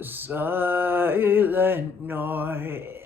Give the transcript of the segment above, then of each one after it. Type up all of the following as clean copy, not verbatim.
Silent night,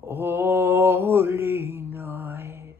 holy night,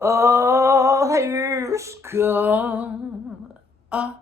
all is come. Ah,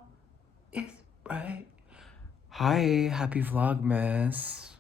it's bright. Hi, happy vlogmas.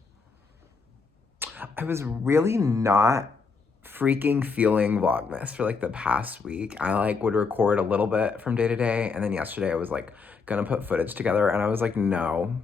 I was really not freaking feeling vlogmas for like the past week. I like would record a little bit from day to day, and then yesterday I was like gonna put footage together, and I was like, no,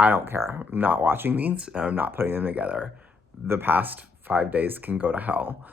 I don't care. I'm not watching these, and I'm not putting them together. The past 5 days can go to hell.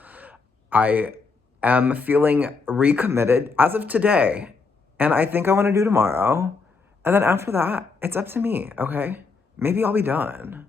I am feeling recommitted as of today, and I think I want to do tomorrow. And then after that, it's up to me, okay? Maybe I'll be done.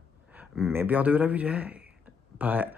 Maybe I'll do it every day. But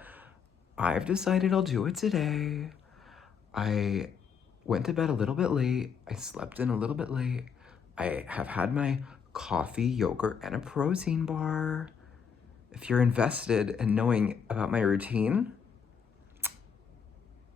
I've decided I'll do it today. I went to bed a little bit late. I slept in a little bit late. I have had my coffee, yogurt, and a protein bar. If you're invested in knowing about my routine,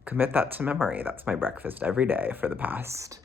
commit that to memory. That's my breakfast every day for the past,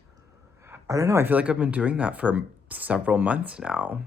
I don't know, I feel like I've been doing that for several months now.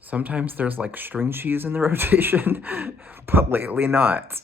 Sometimes there's like string cheese in the rotation, but lately not.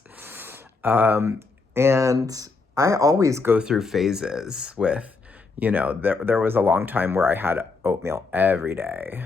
And I always go through phases with, there was a long time where I had oatmeal every day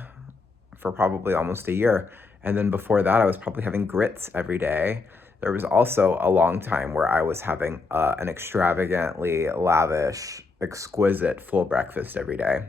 for probably almost a year. And then before that, I was probably having grits every day. There was also a long time where I was having an extravagantly lavish, exquisite full breakfast every day,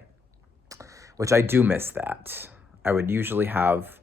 which I do miss that. I would usually have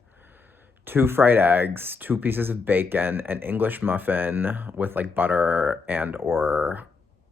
2 fried eggs, 2 pieces of bacon, an English muffin with like butter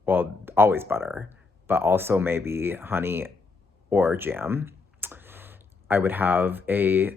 well, always butter, but also maybe honey or jam. I would have a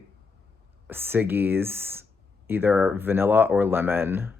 Siggy's, either vanilla or lemon.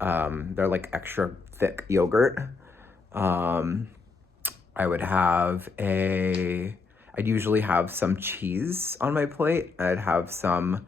They're like extra thick yogurt. I would have I'd usually have some cheese on my plate. I'd have some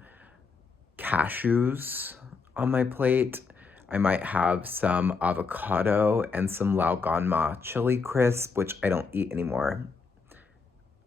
cashews on my plate. I might have some avocado and some vlogmas chili crisp, which I don't eat anymore.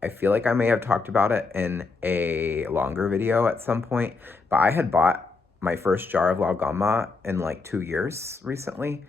I feel like I may have talked about it in a longer video at some point, but I had bought my first jar of vlogmas in like 2 years recently,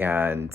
and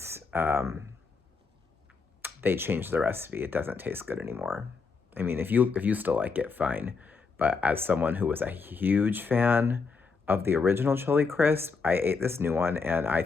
they changed the recipe. It doesn't taste good anymore. I mean, if you still like it, fine. But as someone who was a huge fan of the original chili crisp, I ate this new one, and I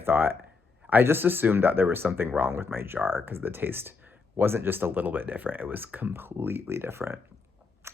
just assumed that there was something wrong with my jar because the taste wasn't just a little bit different. It was completely different.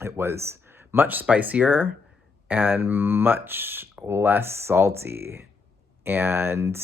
It was much spicier and much less salty and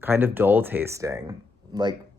kind of dull tasting. Like,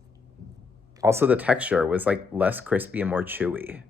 also the texture was like less crispy and more chewy.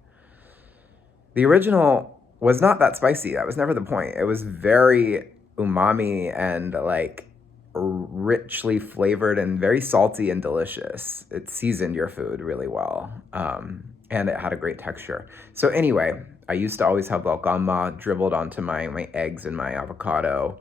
The original was not that spicy. That was never the point. It was very umami and like richly flavored and very salty and delicious. It seasoned your food really well. And it had a great texture. So anyway, I used to always have vlogmas dribbled onto my eggs and my avocado.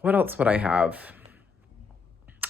What else would I have?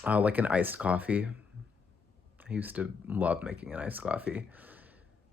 Like an iced coffee. I used to love making an iced coffee.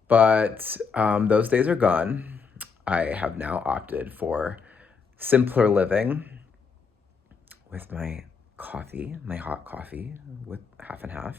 But those days are gone. I have now opted for simpler living with my coffee, my hot coffee with half and half.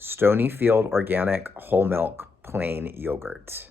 Stonyfield organic whole milk plain yogurt.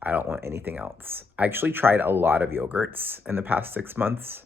I don't want anything else. I actually tried a lot of yogurts in the past 6 months,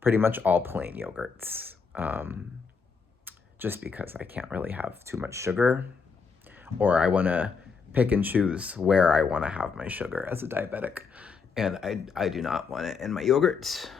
pretty much all plain yogurts, just because I can't really have too much sugar, or I want to pick and choose where I want to have my sugar as a diabetic, and I do not want it in my yogurt.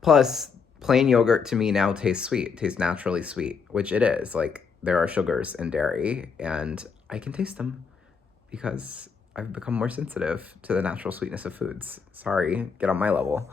Plus, plain yogurt to me now tastes sweet, tastes naturally sweet, which it is. Like, there are sugars in dairy, and I can taste them because I've become more sensitive to the natural sweetness of foods. Sorry, get on my level.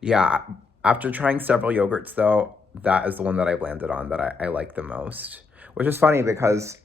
Yeah, after trying several yogurts, though, that is the one that I've landed on that I like the most. Which is funny because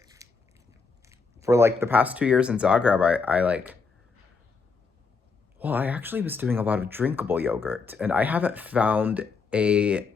for like the past 2 years in Zagreb, I actually was doing a lot of drinkable yogurt, and I haven't found a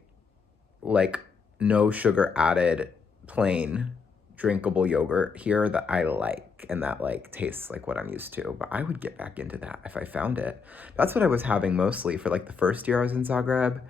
like no sugar added plain drinkable yogurt here that I like and that like tastes like what I'm used to. But I would get back into that if I found it. That's what I was having mostly for like the first year I was in Zagreb.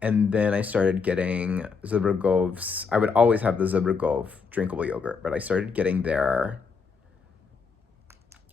And then I started getting Zubrugov's. I would always have the Zubrugov drinkable yogurt, but I started getting their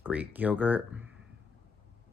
Greek yogurt.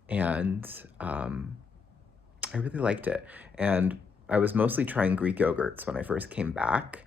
And I really liked it. And I was mostly trying Greek yogurts when I first came back.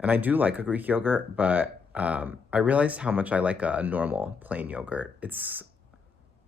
And I do like a Greek yogurt, but I realized how much I like a normal plain yogurt. It's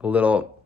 a little,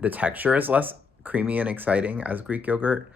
the texture is less creamy and exciting as Greek yogurt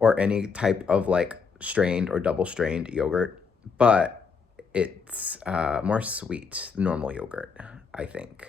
or any type of like strained or double strained yogurt, but it's more sweet, normal yogurt, I think.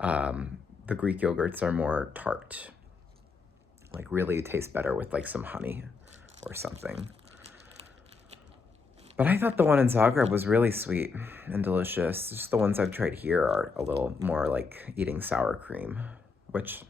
The Greek yogurts are more tart, like really taste better with like some honey or something. But I thought the one in Zagreb was really sweet and delicious. Just the ones I've tried here are a little more like eating sour cream, which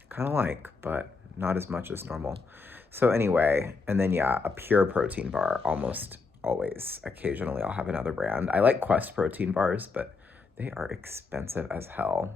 I kind of like, but not as much as normal. So anyway, and then yeah, a pure protein bar almost always. Occasionally I'll have another brand. I like Quest protein bars, but they are expensive as hell.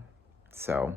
So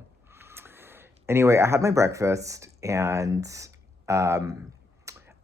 anyway, I had my breakfast and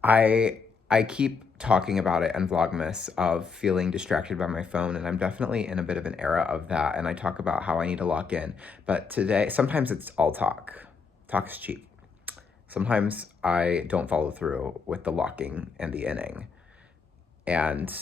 I keep talking about it on Vlogmas of feeling distracted by my phone, and I'm definitely in a bit of an era of that, and I talk about how I need to lock in. But today, sometimes it's all talk. Talk is cheap. Sometimes I don't follow through with the locking and the inning. And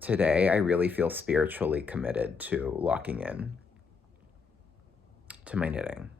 today I really feel spiritually committed to locking in to my knitting.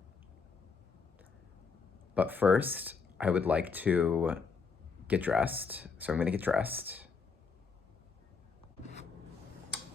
But first, I would like to get dressed. So I'm gonna get dressed.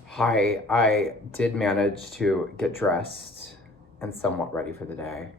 Hi, I did manage to get dressed and somewhat ready for the day.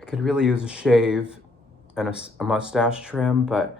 I could really use a shave and a mustache trim, but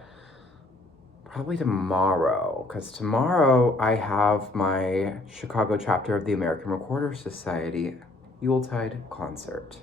probably tomorrow, because tomorrow I have my Chicago chapter of the American Recorder Society Yuletide concert,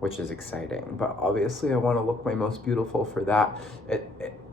which is exciting. But obviously I want to look my most beautiful for that. It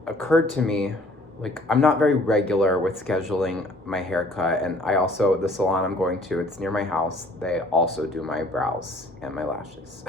occurred to me, like, I'm not very regular with scheduling my haircut, and I also, the salon I'm going to, it's near my house, they also do my brows and my lashes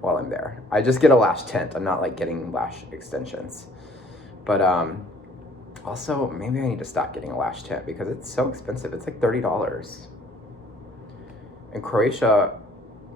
while I'm there. I just get a lash tint. I'm not like getting lash extensions. But also maybe I need to stop getting a lash tint because it's so expensive. It's like $30. In Croatia,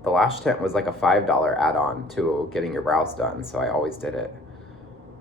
the lash tint was like a $5 add-on to getting your brows done, so I always did it.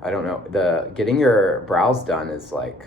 I don't know, the getting your brows done is like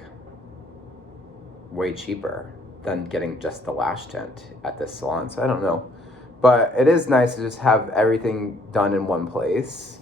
way cheaper than getting just the lash tint at this salon, so I don't know. But it is nice to just have everything done in one place.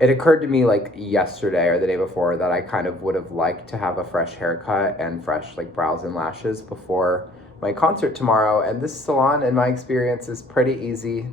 It occurred to me like yesterday or the day before that I kind of would have liked to have a fresh haircut and fresh like brows and lashes before my concert tomorrow. And this salon, in my experience, is pretty easy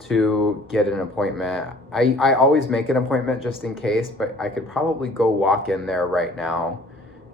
to get an appointment. I always make an appointment just in case, but I could probably go walk in there right now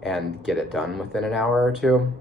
and get it done within an hour or two.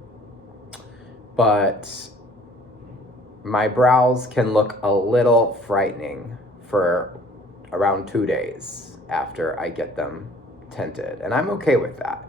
But my brows can look a little frightening for around 2 days after I get them tinted, and I'm okay with that.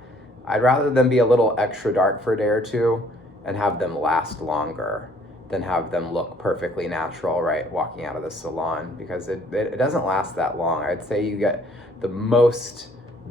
I'd rather them be a little extra dark for a day or two and have them last longer than have them look perfectly natural right walking out of the salon, because it doesn't last that long. I'd say you get the most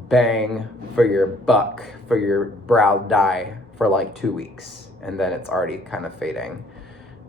bang for your buck for your brow dye for like 2 weeks, and then it's already kind of fading.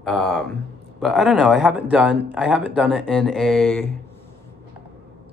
But I don't know, I haven't done it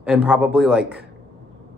in probably like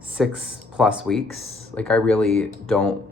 6+ weeks. Like, I really don't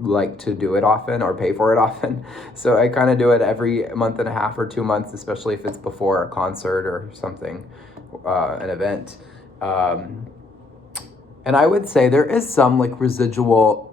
like to do it often or pay for it often. So I kind of do it every month and a half or 2 months, especially if it's before a concert or something, an event. And I would say there is some like residual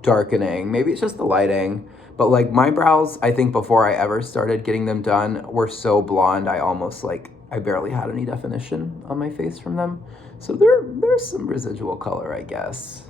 darkening. Maybe it's just the lighting. But like my brows, I think before I ever started getting them done, were so blonde, I barely had any definition on my face from them. So there's some residual color, I guess.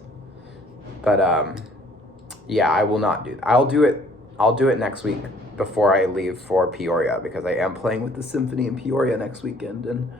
But yeah, I will not do that. I'll do it next week before I leave for Peoria, because I am playing with the symphony in Peoria next weekend, and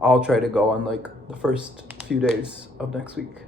I'll try to go on like the first few days of next week,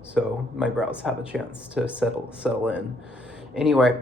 so my brows have a chance to settle in. Anyway,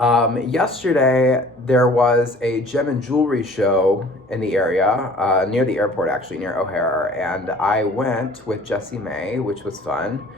yesterday there was a gem and jewelry show in the area, near the airport, actually, near O'Hare, and I went with Jessie May, which was fun.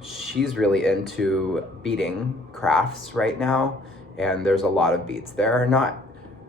She's really into beading crafts right now, and there's a lot of beads there.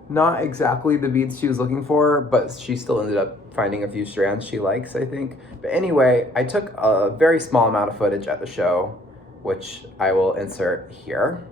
Not exactly the beads she was looking for, but she still ended up finding a few strands she likes, I think. But anyway, I took a very small amount of footage at the show, which I will insert here.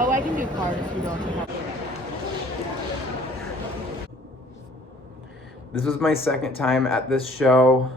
Oh, I can do card if you don't have. This was my second time at this show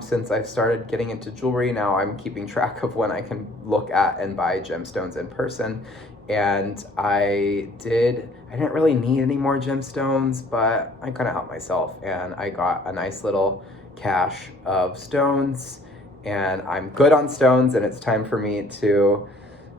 since I've started getting into jewelry. Now I'm keeping track of when I can look at and buy gemstones in person. And I didn't really need any more gemstones, but I couldn't help myself. And I got a nice little cache of stones, and I'm good on stones, and it's time for me to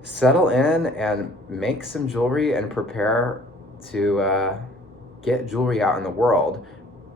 settle in and make some jewelry and prepare to get jewelry out in the world.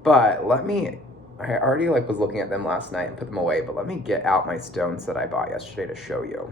But I already was looking at them last night and put them away, but let me get out my stones that I bought yesterday to show you.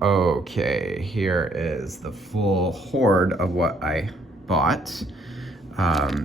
Okay, here is the full hoard of what I bought.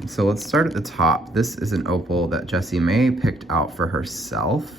So let's start at the top. This is an opal that Jessie May picked out for herself.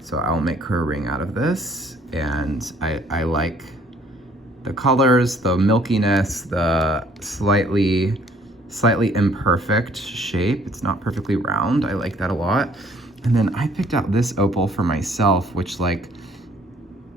So I'll make her a ring out of this. And I like the colors, the milkiness, the slightly imperfect shape. It's not perfectly round. I like that a lot. And then I picked out this opal for myself, which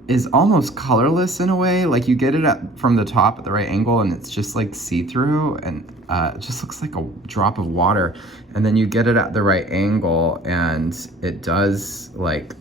is almost colorless in a way. Like you get it from the top at the right angle, and it's just like see-through, and it just looks like a drop of water. And then you get it at the right angle, and it does like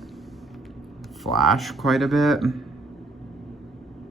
flash quite a bit.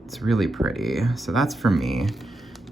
It's really pretty. So that's for me.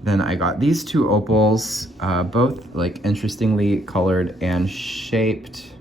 Then I got these two opals, both like interestingly colored and shaped.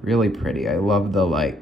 Really pretty. I love the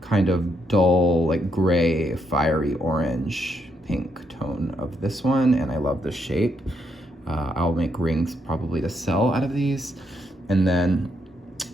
kind of dull, like gray, fiery orange pink tone of this one, and I love the shape. I'll make rings probably to sell out of these. And then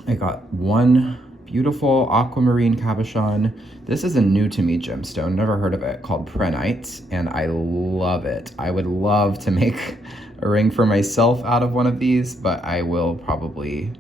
I got one beautiful aquamarine cabochon. This is a new to me gemstone, never heard of it, called Prenite, and I love it. I would love to make a ring for myself out of one of these, but I will probably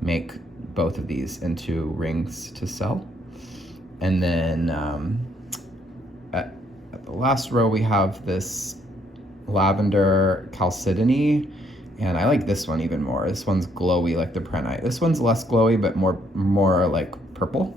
make both of these into rings to sell. And then at the last row, we have this lavender chalcedony, and I like this one even more. This one's glowy like the Prenite. This one's less glowy, but more like purple.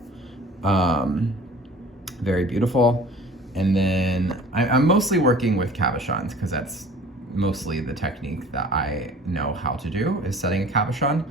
Very beautiful. And then I'm mostly working with cabochons because that's mostly the technique that I know how to do, is setting a cabochon.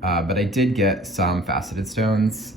But I did get some faceted stones.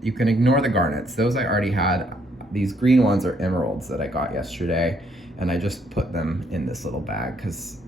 You can ignore the garnets. Those I already had. These green ones are emeralds that I got yesterday, and I just put them in this little bag because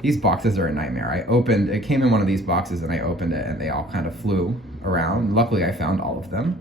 these boxes are a nightmare. It came in one of these boxes, and I opened it, and they all kind of flew around. Luckily, I found all of them.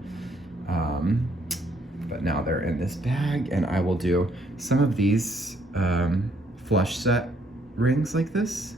But now they're in this bag, and I will do some of these flush set rings like this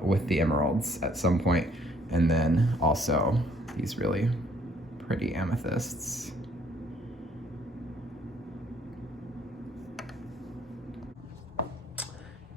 with the emeralds at some point, and then also these really pretty amethysts.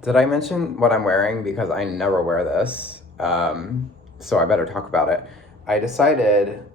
Did I mention what I'm wearing? Because I never wear this, so I better talk about it. I decided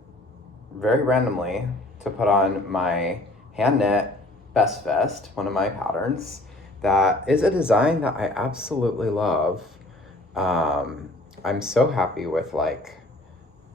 very randomly to put on my hand knit Best Vest, one of my patterns, that is a design that I absolutely love. I'm so happy with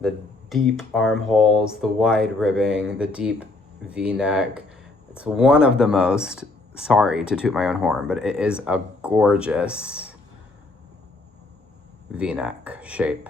the deep armholes, the wide ribbing, the deep V-neck. It's one of the most, sorry to toot my own horn, but it is a gorgeous V-neck shape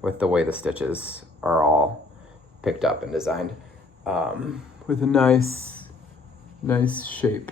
with the way the stitches are all picked up and designed, with a nice Nice shape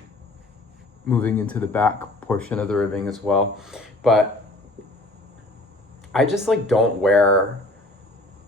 moving into the back portion of the ribbing as well. But I just like don't wear,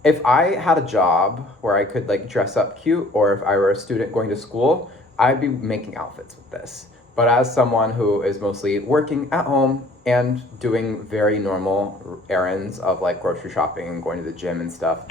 if I had a job where I could like dress up cute, or if I were a student going to school, I'd be making outfits with this. But as someone who is mostly working at home and doing very normal errands of like grocery shopping and going to the gym and stuff,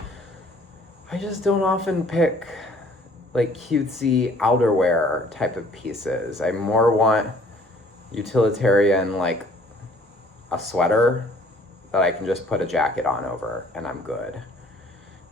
I just don't often pick like cutesy outerwear type of pieces. I more want utilitarian, like a sweater that I can just put a jacket on over and I'm good.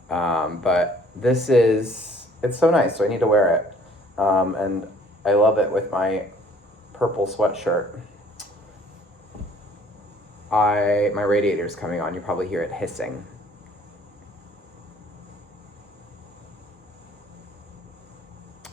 But this is, it's so nice, so I need to wear it. And I love it with my purple sweatshirt. My radiator's coming on, you probably hear it hissing.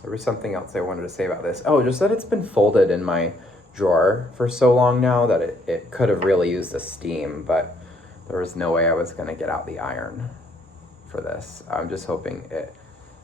There was something else I wanted to say about this. Oh, just that it's been folded in my drawer for so long now that it could have really used the steam, but there was no way I was going to get out the iron for this. I'm just hoping it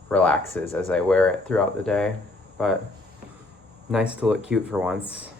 relaxes as I wear it throughout the day. But nice to look cute for once.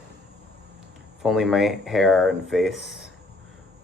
If only my hair and face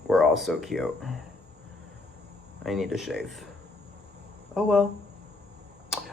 were also cute. I need to shave. Oh well.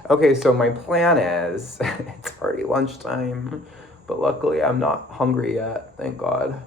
Okay, so my plan is, it's already lunchtime, but luckily I'm not hungry yet, thank God,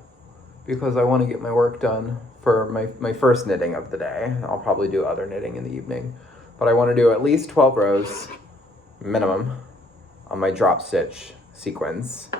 because I want to get my work done for my first knitting of the day. I'll probably do other knitting in the evening, but I want to do at least 12 rows minimum on my drop stitch sequins,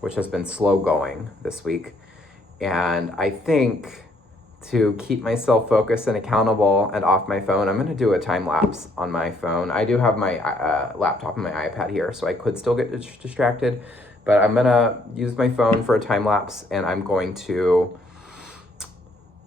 which has been slow going this week. And I think to keep myself focused and accountable and off my phone, I'm going to do a time lapse on my phone. I do have my laptop and my iPad here, so I could still get distracted, but I'm going to use my phone for a time lapse, and I'm going to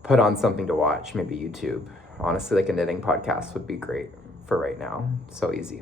put on something to watch, maybe YouTube. Honestly, like a knitting podcast would be great for right now. So easy.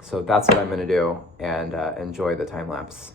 So that's what I'm going to do, and enjoy the time lapse.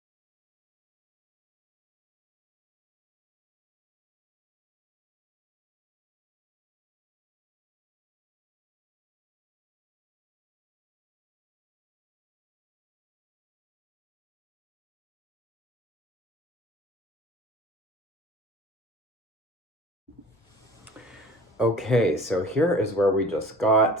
Okay, so here is where we just got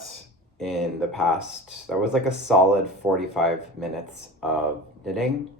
in the past. That was like a solid 45 minutes of knitting.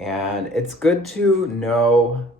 And it's good to know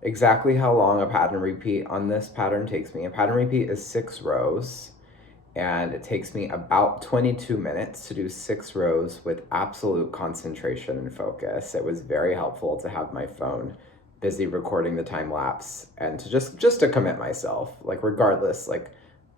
exactly how long a pattern repeat on this pattern takes me. A pattern repeat is 6 rows, and it takes me about 22 minutes to do 6 rows with absolute concentration and focus. It was very helpful to have my phone busy recording the time lapse and to just to commit myself, like regardless, like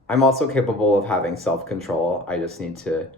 I'm also capable of having self-control. I just need to,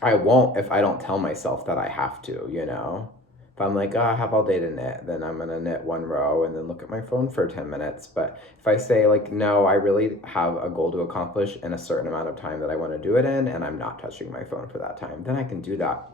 I won't if I don't tell myself that I have to, you know. If I'm like, oh, I have all day to knit, then I'm gonna knit 1 row and then look at my phone for 10 minutes. But if I say like, no, I really have a goal to accomplish in a certain amount of time that I want to do it in, and I'm not touching my phone for that time, then I can do that.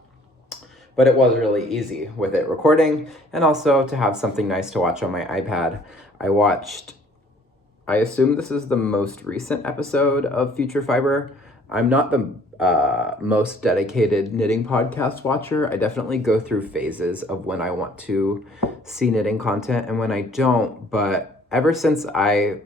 But it was really easy with it recording, and also to have something nice to watch on my iPad. I assume this is the most recent episode of Future Fiber. I'm not the most dedicated knitting podcast watcher. I definitely go through phases of when I want to see knitting content and when I don't. But ever since I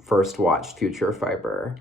first watched Future Fiber,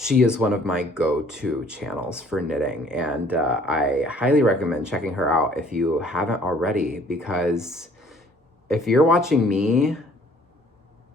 she is one of my go-to channels for knitting, and I highly recommend checking her out if you haven't already, because if you're watching me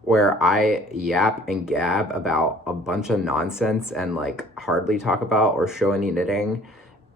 where I yap and gab about a bunch of nonsense and like hardly talk about or show any knitting,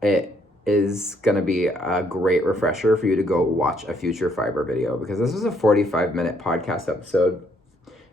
it is gonna be a great refresher for you to go watch a Future Fiber video, because this is a 45-minute podcast episode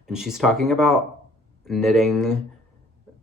and she's talking about knitting,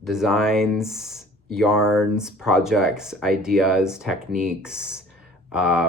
designs, yarns, projects, ideas, techniques. I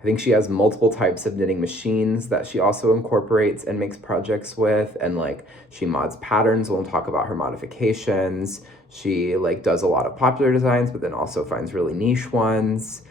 think she has multiple types of knitting machines that she also incorporates and makes projects with, and like she mods patterns. We'll talk about her modifications. She like does a lot of popular designs, but then also finds really niche ones.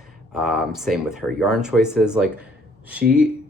Same with her yarn choices. Like she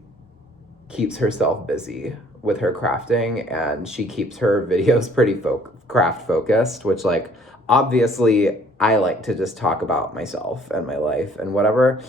keeps herself busy with her crafting, and she keeps her videos pretty craft focused, which like obviously I like to just talk about myself and my life and whatever.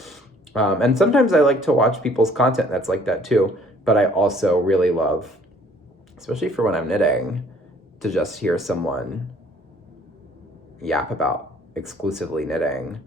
And sometimes I like to watch people's content that's like that too, but I also really love, especially for when I'm knitting, to just hear someone yap about exclusively knitting.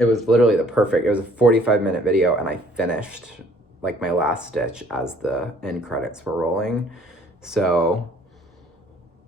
It was literally it was a 45-minute video, and I finished like my last stitch as the end credits were rolling. So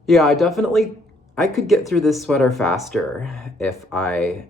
yeah, I could get through this sweater faster if I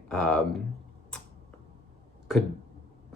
could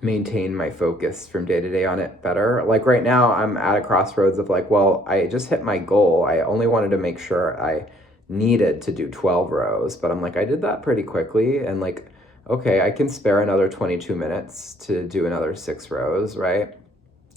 maintain my focus from day to day on it better. Like right now, I'm at a crossroads of like, well, I just hit my goal. I only wanted to make sure I needed to do 12 rows, but I'm like, I did that pretty quickly. And like, okay, I can spare another 22 minutes to do another 6 rows, right?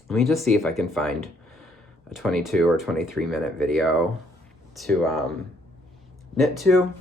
Let me just see if I can find a 22 or 23-minute video to knit to.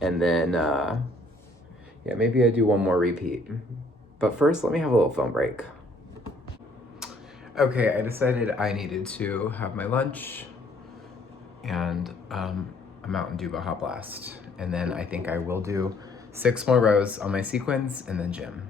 And then, yeah, maybe I do one more repeat. But first, let me have a little phone break. Okay, I decided I needed to have my lunch, and a Mountain Dew Baja Blast. And then I think I will do 6 more rows on my sequins and then gym.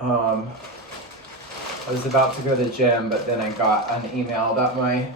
I was about to go to the gym, but then I got an email that my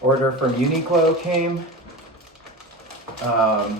order from Uniqlo came. I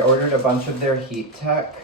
ordered a bunch of their heat tech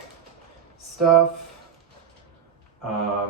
stuff.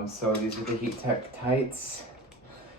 So these are the heat tech tights,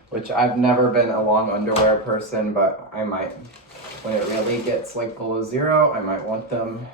which I've never been a long underwear person, but I might, when it really gets like below 0, I might want them.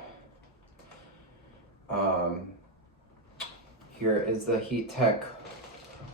Here is the heat tech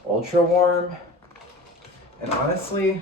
ultra warm. And honestly,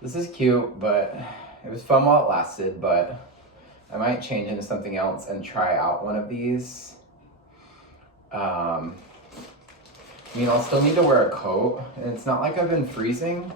this is cute, but it was fun while it lasted, but I might change into something else and try out one of these. I mean, I'll still need to wear a coat, and it's not like I've been freezing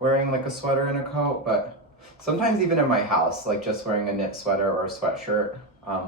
wearing like a sweater and a coat, but sometimes even in my house, like just wearing a knit sweater or a sweatshirt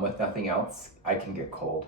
with nothing else, I can get cold.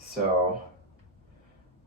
So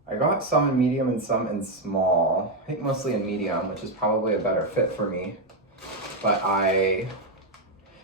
I got some in medium and some in small. I think mostly in medium, which is probably a better fit for me. But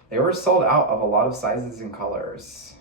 they were sold out of a lot of sizes and colors.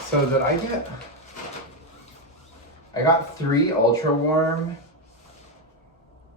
So I got 3 ultra warm,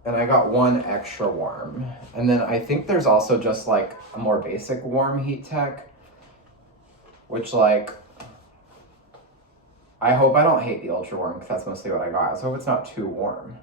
and I got 1 extra warm. And then I think there's also just like a more basic warm heat tech, which like, I hope I don't hate the ultra warm because that's mostly what I got. I hope it's not too warm.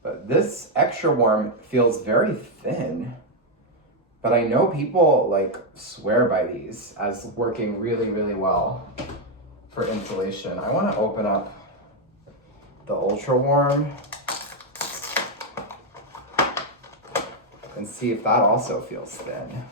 But this extra warm feels very thin. But I know people like swear by these as working really, really well for insulation. I want to open up the ultra warm and see if that also feels thin.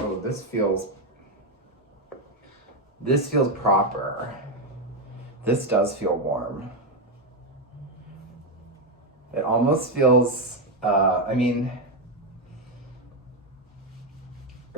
Oh, this feels proper. This does feel warm. It almost feels, it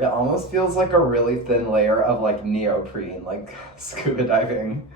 almost feels like a really thin layer of like neoprene, like scuba diving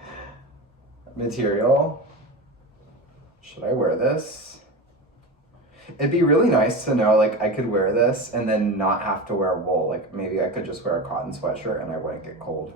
material. Should I wear this? It'd be really nice to know like I could wear this and then not have to wear wool. Like maybe I could just wear a cotton sweatshirt and I wouldn't get cold.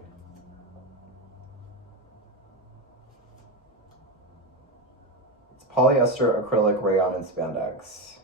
It's polyester, acrylic, rayon, and spandex.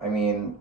I mean,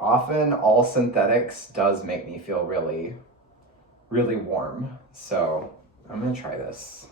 often all synthetics does make me feel really, really warm. So I'm gonna try this.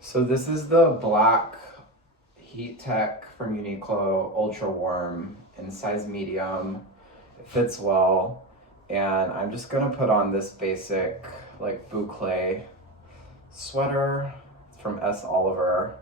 So this is the black heat tech from Uniqlo, ultra warm in size medium. It fits well. And I'm just gonna put on this basic like boucle sweater. It's from S. Oliver.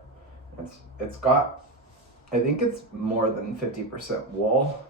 It's got, I think it's more than 50% wool.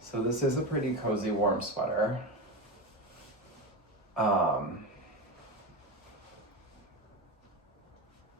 So this is a pretty cozy, warm sweater.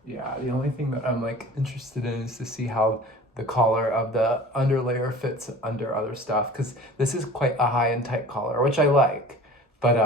Yeah, the only thing that I'm like interested in is to see how the collar of the underlayer fits under other stuff, because this is quite a high and tight collar, which I like. But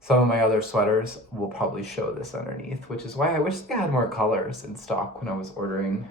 some of my other sweaters will probably show this underneath, which is why I wish they had more colors in stock when I was ordering.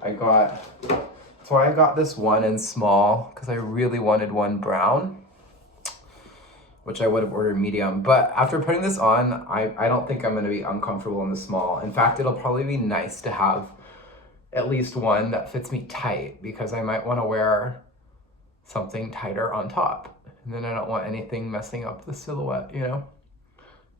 So I got this one in small because I really wanted one brown, which I would have ordered medium. But after putting this on, I don't think I'm gonna be uncomfortable in the small. In fact, it'll probably be nice to have at least one that fits me tight, because I might wanna wear something tighter on top. And then I don't want anything messing up the silhouette, you know?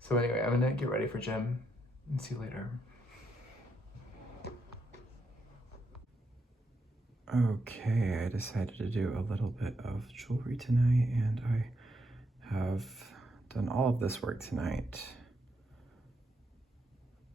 So anyway, I'm gonna get ready for gym and see you later. Okay, I decided to do a little bit of jewelry tonight, and I have done all of this work tonight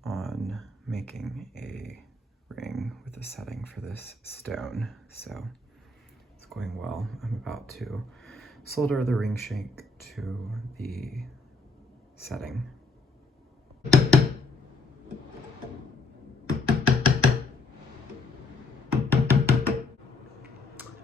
on making a ring with a setting for this stone. So it's going well. I'm about to solder the ring shank to the setting.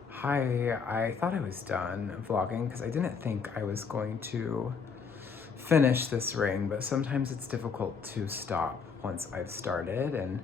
Hi, I thought I was done vlogging because I didn't think I was going to finish this ring, but sometimes it's difficult to stop once I've started, and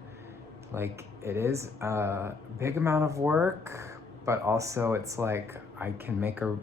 like it is a big amount of work, but also it's like I can make a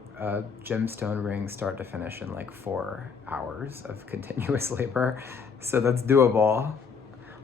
gemstone ring start to finish in like 4 hours of continuous labor, so that's doable.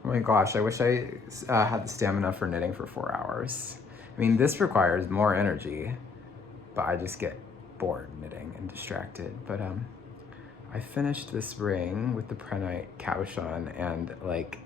Oh my gosh, I wish I had the stamina for knitting for 4 hours. I mean, this requires more energy, but I just get bored knitting and distracted. But I finished this ring with the Prenite cabochon, and like,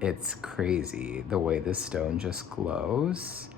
it's crazy the way this stone just glows.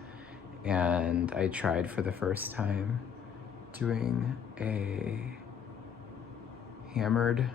And I tried for the first time doing a hammered,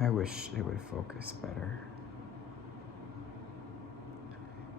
I wish it would focus better.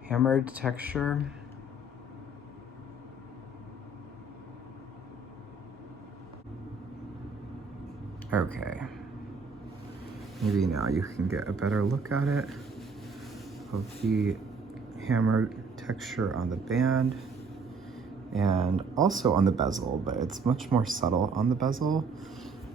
Hammered texture. Okay. Maybe now you can get a better look at it, of the hammered texture on the band and also on the bezel, but it's much more subtle on the bezel.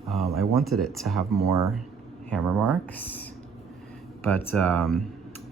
I wanted it to have more hammer marks, but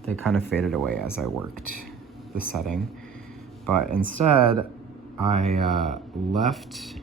they kind of faded away as I worked the setting. But instead, I left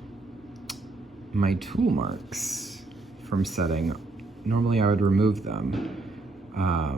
my tool marks from setting. Normally I would remove them,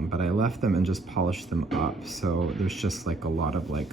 but I left them and just polished them up. So there's just like a lot of like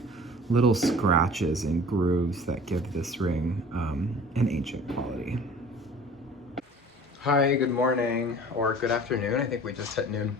little scratches and grooves that give this ring an ancient quality. Hi, good morning, or good afternoon. I think we just hit noon.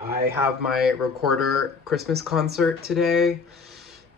I have my recorder Christmas concert today,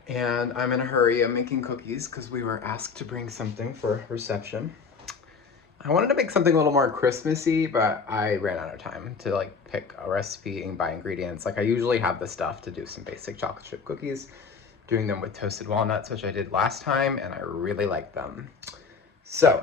and I'm in a hurry. I'm making cookies because we were asked to bring something for reception. I wanted to make something a little more Christmassy, but I ran out of time to like pick a recipe and buy ingredients. Like I usually have the stuff to do some basic chocolate chip cookies, doing them with toasted walnuts, which I did last time, and I really like them. So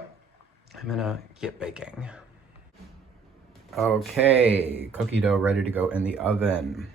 I'm gonna get baking. Okay, cookie dough ready to go in the oven.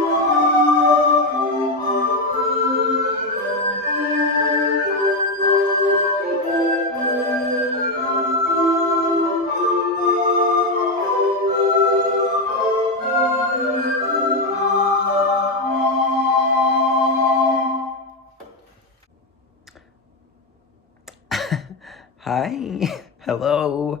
Hello.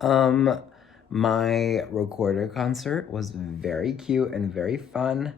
Um, my recorder concert was very cute and very fun.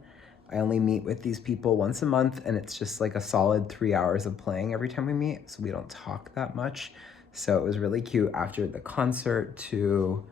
I only meet with these people once a month, and it's just like a solid 3 hours of playing every time we meet, so we don't talk that much. So it was really cute after the concert to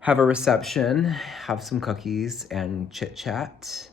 have a reception, have some cookies, and chit chat.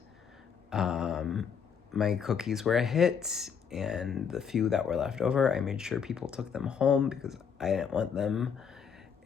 Um, my cookies were a hit, and the few that were left over, I made sure people took them home because I didn't want them.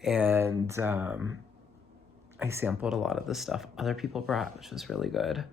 And I sampled a lot of the stuff other people brought, which was really good.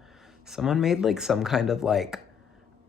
Someone made like some kind of like,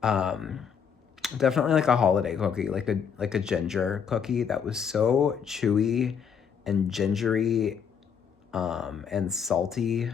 definitely like a holiday cookie, like a ginger cookie that was so chewy and gingery, and salty. It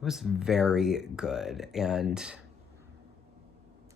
was very good. And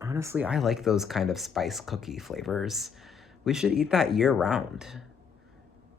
honestly, I like those kind of spice cookie flavors. We should eat that year round.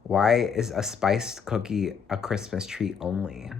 Why is a spiced cookie a Christmas treat only?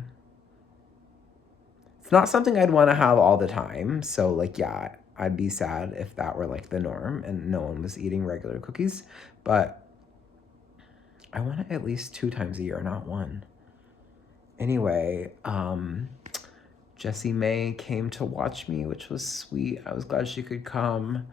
It's not something I'd want to have all the time. So, like, yeah, I'd be sad if that were like the norm and no one was eating regular cookies. But I want it at least 2 times a year, not one. Anyway, Jessie May came to watch me, which was sweet. I was glad she could come.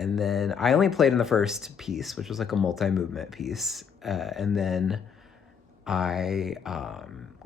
And then I only played in the first piece, which was like a multi-movement piece. And then I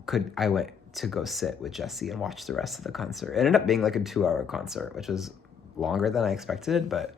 went to go sit with Jessie and watch the rest of the concert. It ended up being like a 2-hour concert, which was longer than I expected, but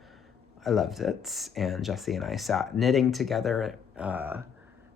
I loved it. And Jessie and I sat knitting together,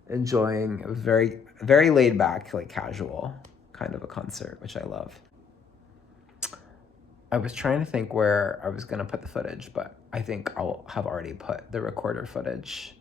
enjoying. It was very, very laid back, like casual kind of a concert, which I love. I was trying to think where I was going to put the footage, but I think I'll have already put the recorder footage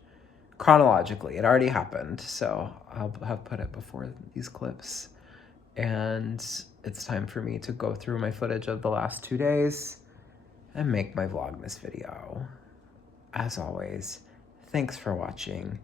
chronologically. It already happened, so I'll have put it before these clips. And it's time for me to go through my footage of the last 2 days and make my vlogmas video. As always, thanks for watching.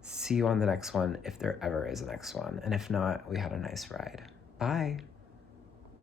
See you on the next one if there ever is a next one. And if not, we had a nice ride. Bye.